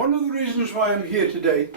One of the reasons why I'm here today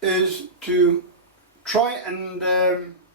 is to try and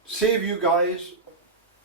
save you guys,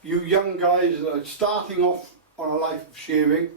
you young guys that are starting off on a life of shaving,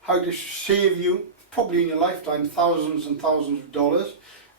how to save you, probably in your lifetime, thousands and thousands of dollars.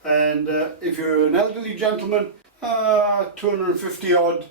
And if you're an elderly gentleman, 250 odd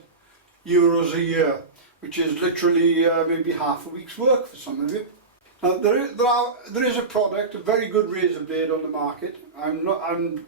euros a year, which is literally maybe half a week's work for some of you. Now there is a product, a very good razor blade on the market.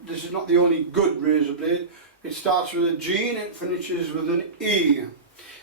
This is not the only good razor blade. It starts with a G and it finishes with an E.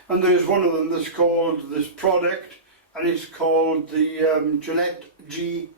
And there is one of them that's called this product, and it's called the Gillette G2.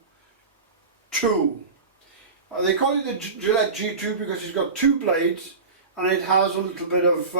They call it the Gillette G2 because it's got two blades and it has a little bit of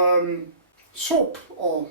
soap, or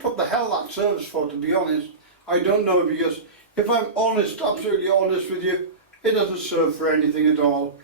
what the hell that serves for, to be honest. I don't know, because if I'm honest, absolutely honest with you, it doesn't serve for anything at all.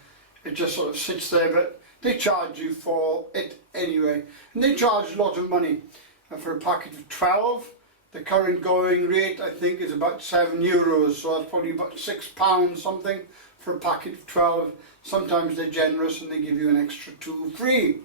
It just sort of sits there, but they charge you for it anyway. And they charge a lot of money. And for a packet of 12, the current going rate I think is about €7, so that's probably about £6 something for a packet of 12. Sometimes they're generous and they give you an extra 2 free.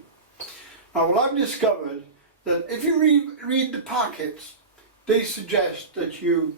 Now, well, I've discovered that if you read the packets, they suggest that you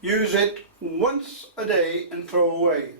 use it once a day and throw away.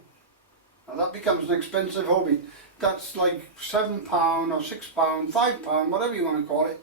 Now that becomes an expensive hobby. That's like £7 or £6, £5, whatever you want to call it,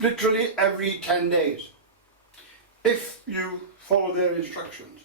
literally every 10 days, if you follow their instructions.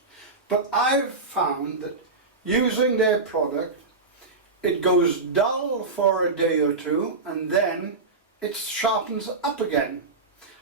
But I've found that using their product, it goes dull for a day or two and then it sharpens up again.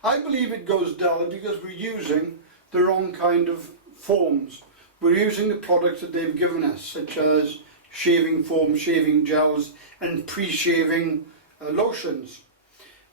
I believe it goes dull because we're using the wrong kind of foams. We're using the products that they've given us, such as shaving foam, shaving gels and pre-shaving lotions.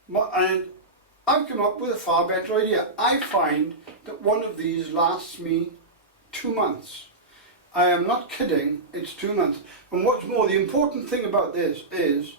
And I've come up with a far better idea. I find that one of these lasts me 2 months. I am not kidding, it's 2 months. And what's more, the important thing about this is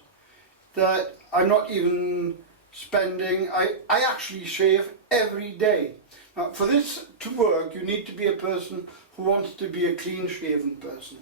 that I'm not even spending, I actually shave every day. Now, for this to work, you need to be a person who wants to be a clean-shaven person.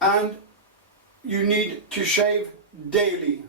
And you need to shave daily,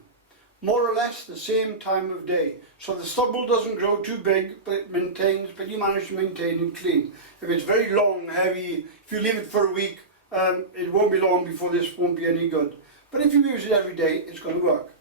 more or less the same time of day. So the stubble doesn't grow too big, but you manage to maintain it clean. If it's very long, heavy, if you leave it for a week, it won't be long before this won't be any good. But if you use it every day, it's going to work.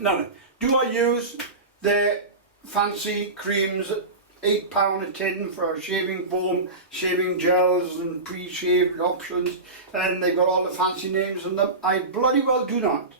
Now, do I use their fancy creams, £8 a tin for shaving foam, shaving gels and pre-shaved options, and they've got all the fancy names on them? I bloody well do not.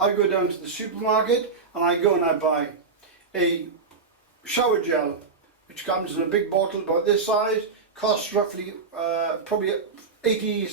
I go down to the supermarket and I go and I buy a shower gel, which comes in a big bottle about this size, costs roughly probably 80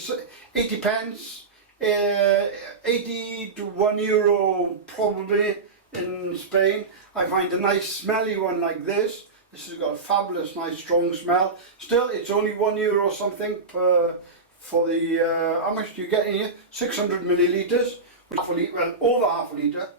pence, 80 to €1 probably in Spain. I find a nice smelly one like this. This has got a fabulous, nice, strong smell. Still, it's only €1 something per, for the, how much do you get in here? 600 millilitres, half a litre, well, over half a litre.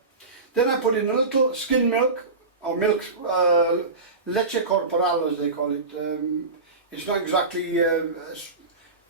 Then I put in a little skim milk, or milk, leche corporal as they call it. It's not exactly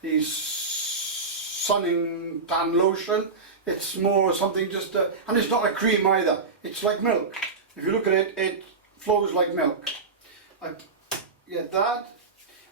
the sunning tan lotion. It's more something just, and it's not a cream either. It's like milk. If you look at it, it flows like milk. I get that.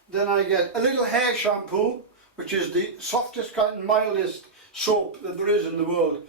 Then I get a little hair shampoo, which is the softest kind and mildest soap that there is in the world.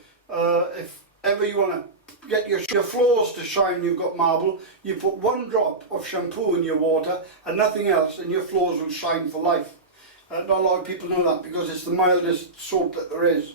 If ever you want to get your floors to shine, you've got marble, you put 1 drop of shampoo in your water and nothing else, and your floors will shine for life. Not a lot of people know that because it's the mildest soap that there is.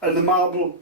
And the marble,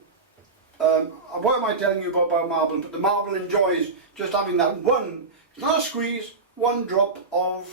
what am I telling you about marble? But the marble enjoys just having that one, it's not a squeeze, 1 drop of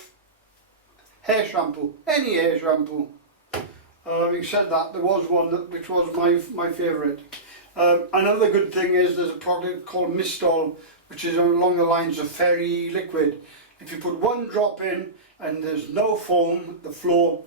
hair shampoo, any hair shampoo. Having said that, there was one which was my favourite. Another good thing is there's a product called Mistol, which is along the lines of fairy liquid. If you put 1 drop in and there's no foam, the floor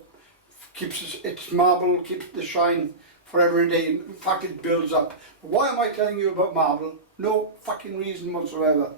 keeps its marble, keeps the shine forever and a day. In fact, it builds up. Why am I telling you about marble? No fucking reason whatsoever.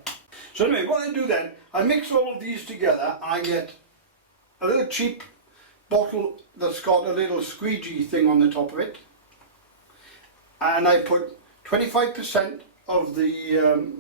So anyway, what I do then, I mix all of these together and I get a little cheap bottle that's got a little squeegee thing on the top of it, and I put 25% of the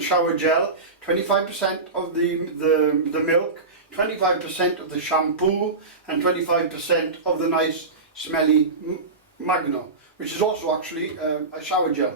shower gel, 25% of the milk, 25% of the shampoo, and 25% of the nice smelly Magno, which is also actually a shower gel.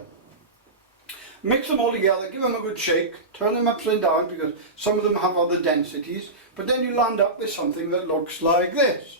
Mix them all together, give them a good shake, turn them upside down because some of them have other densities, but then you land up with something that looks like this.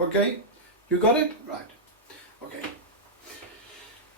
Okay, you got it? Right. Okay.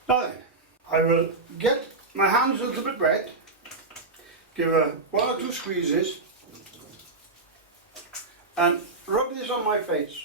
Now then, I will get my hands a little bit wet, give a 1 or 2 squeezes, and rub this on my face.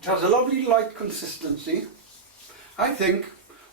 It has a lovely light consistency. I think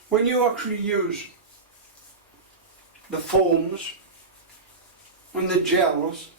when you actually use the foams and the gels,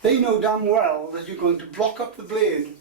they know damn well that you're going to block up the blade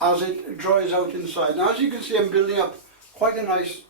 as it dries out inside. Now, as you can see, I'm building up quite a nice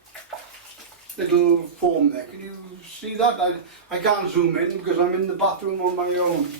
little foam there. Can you see that? I can't zoom in because I'm in the bathroom on my own.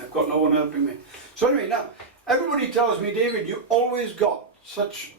I've got no one helping me. So anyway, now, everybody tells me, David, you always got such,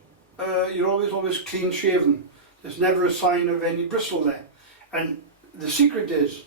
you're always clean shaven. There's never a sign of any bristle there. And the secret is,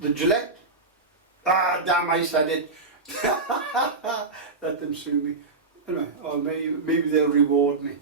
the Gillette, damn, I said it. Let them sue me. Anyway, or maybe they'll reward me.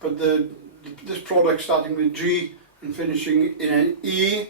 But this product starting with G and finishing in an E,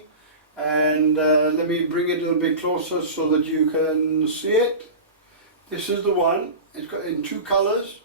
and let me bring it a little bit closer so that you can see it. This is the one. It's got in 2 colours.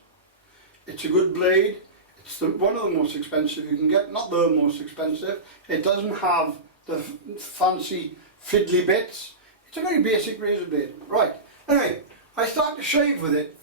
It's a good blade. It's one of the most expensive you can get, not the most expensive. It doesn't have the fancy fiddly bits. It's a very basic razor blade. Right, anyway, I start to shave with it.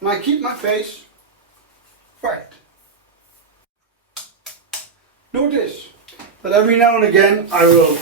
And I keep my face wet. Notice that every now and again I will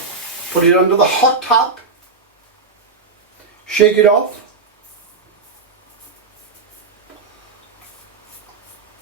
put it under the hot tap, shake it off,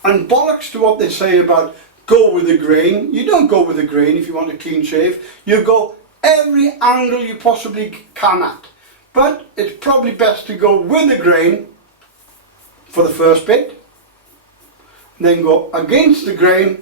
and bollocks to what they say about go with the grain. You don't go with the grain if you want a clean shave. You go every angle you possibly can at. But it's probably best to go with the grain for the first bit, and then go against the grain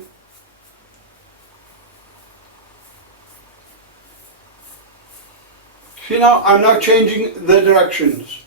See now, I'm now changing the directions.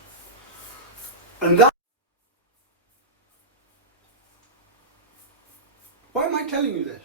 And that... Why am I telling you this?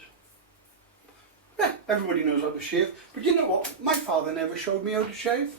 Yeah, everybody knows how to shave, but you know what? My father never showed me how to shave.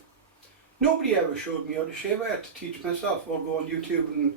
Nobody ever showed me how to shave. I had to teach myself or go on YouTube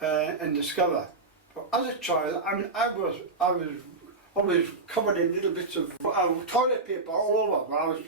and discover. But as a child, I mean, I was always covered in little bits of toilet paper all over while I was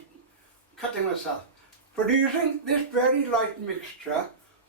cutting myself. Producing this very light mixture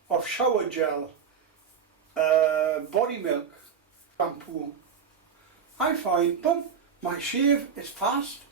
of shower gel, body milk, shampoo, I find, boom, my shave is fast.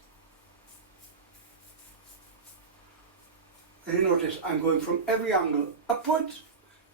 And you notice I'm going from every angle, upwards,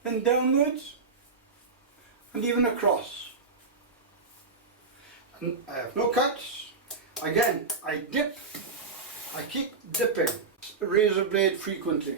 then downwards, and even across. And I have no cuts. Again, I dip, I keep dipping the razor blade frequently.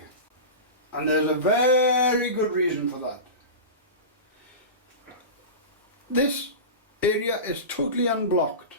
And there's a very good reason for that. This area is totally unblocked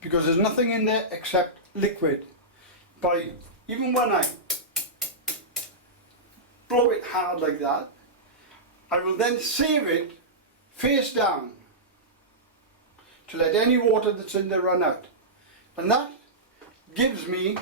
because there's nothing in there except liquid. Even when I blow it hard like that, I will then save it face down to let any water that's in there run out. And that gives me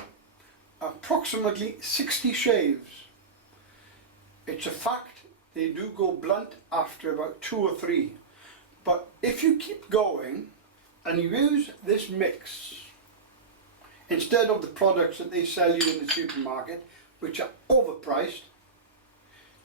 approximately 60 shaves. It's a fact, they do go blunt after about 2 or 3. But if you keep going and you use this mix instead of the products that they sell you in the supermarket, which are overpriced,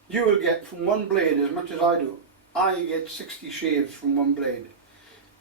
you will get from one blade as much as I do. I get 60 shaves from one blade.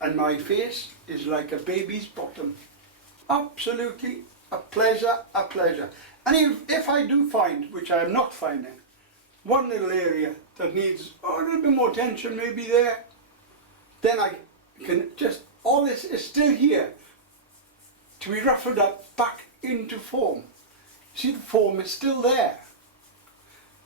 And my face is like a baby's bottom. Absolutely a pleasure, a pleasure. And if I do find, which I am not finding, one little area that needs a little bit more attention maybe there, then I can just, all this is still here. to be ruffled up back into foam. See, the foam is still there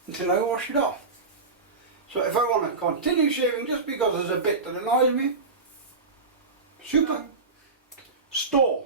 until I wash it off. So if I want to continue shaving just because there's a bit that annoys me, super. Store.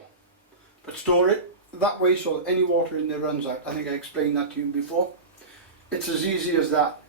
But store it that way so that any water in there runs out. I think I explained that to you before. It's as easy as that.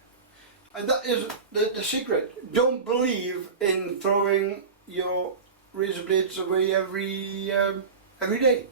And that is the secret. Don't believe in throwing your razor blades away every day.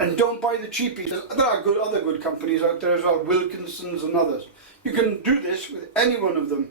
And don't buy the cheapies. There are other good companies out there as well, Wilkinson's and others. You can do this with any one of them.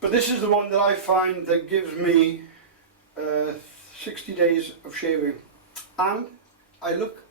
But this is the one that I find that gives me 60 days of shaving. And I look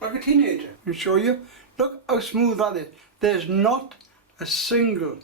like a teenager. I'll show you. Look how smooth that is. There's not a single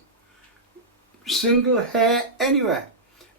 hair anywhere.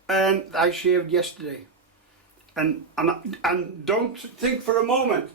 And I shaved yesterday. And don't think for a moment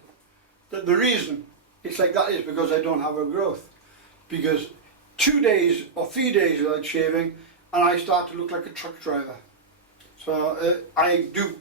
that the reason it's like that is because I don't have a growth. Because 2 days or 3 days without shaving and I start to look like a truck driver. So I do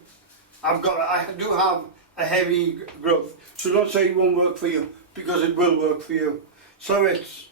have a heavy growth. So don't say it won't work for you, because it will work for you. So it's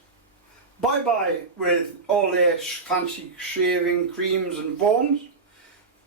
bye bye with all their fancy shaving creams and foams.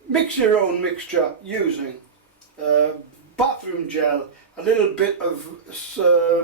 Mix your own mixture using bathroom gel, a little bit of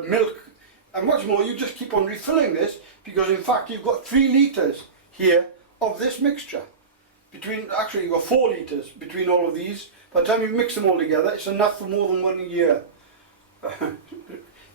milk, and what's more, you just keep on refilling this, because in fact you've got 3 litres here of this mixture. Actually you've got 4 litres between all of these. By the time you mix them all together, it's enough for more than 1 year. That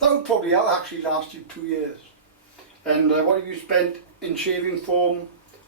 would probably actually last you 2 years. And what have you spent in shaving foam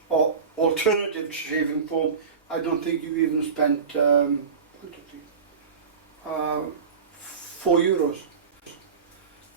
or alternative shaving foam? I don't think you've even spent €4.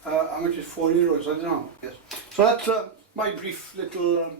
How much is €4? I don't know. Yes. So that's my brief little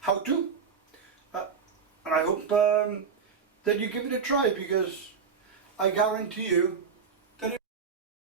how-to. And I hope that you give it a try, because I guarantee you that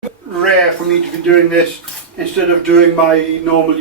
it's rare for me to be doing this instead of doing my normal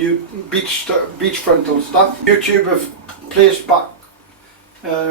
beach frontal stuff. YouTube have placed back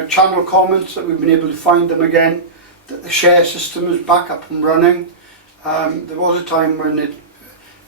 channel comments that we've been able to find them again, that the share system is back up and running. There was a time when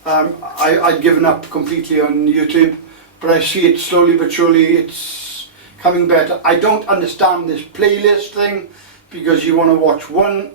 I'd given up completely on YouTube, but I see it slowly but surely it's coming better. I don't understand this playlist thing, because you want to watch one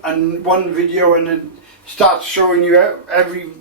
video and it starts showing you every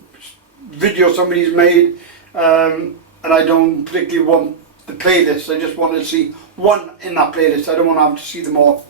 video somebody's made, and I don't particularly want the playlist. I just want to see one in that playlist. I don't want to have to see them all.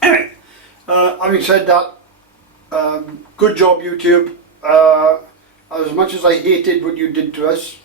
Anyway, having said that, good job YouTube. As much as I hated what you did to us,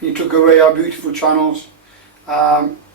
you took away our beautiful channels,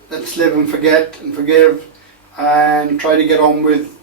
let's live and forget and forgive and try to get on with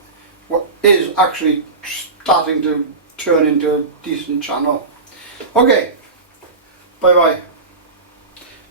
what is actually starting to turn into a decent channel. Okay, bye bye.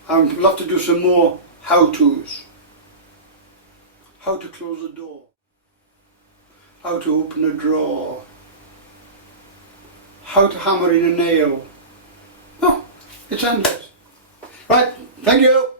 I'd love to do some more how-tos. How to close a door, how to open a drawer, how to hammer in a nail. Oh, it's endless. Right, thank you.